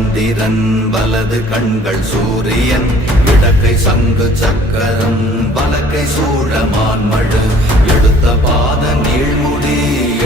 சந்திரன் வலது கண்கள் சூரியன் இடக்கை சங்கு சக்கரம் வலக்கை சூழமான்மழு எடுத்த பாத நீழ்முடி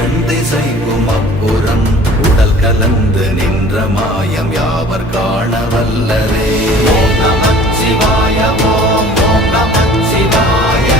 எண் திசைக்கும் அப்புறம் உடல் கலந்து நின்ற மாயம் யாவர் காண வல்லரே. ஓம் நமச்சிவாய ஓம் ஓம் நமச்சிவாய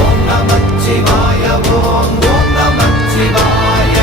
ஓம் நமச்சிவாய ஓம் ஓம் நமச்சிவாய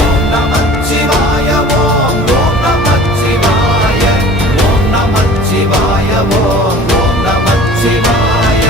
ஓம் நமச்சிவாய ஓம் ஓம் நமச்சிவாய ஓம் நமச்சிவாய ஓம் ஓம் நமச்சிவாய.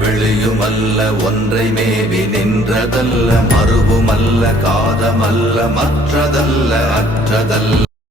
வெளியுமல்ல ஒன்றை மேவி நின்றதல்ல மறுவுமல்ல காதமல்ல மற்றதல்ல அற்றதல்ல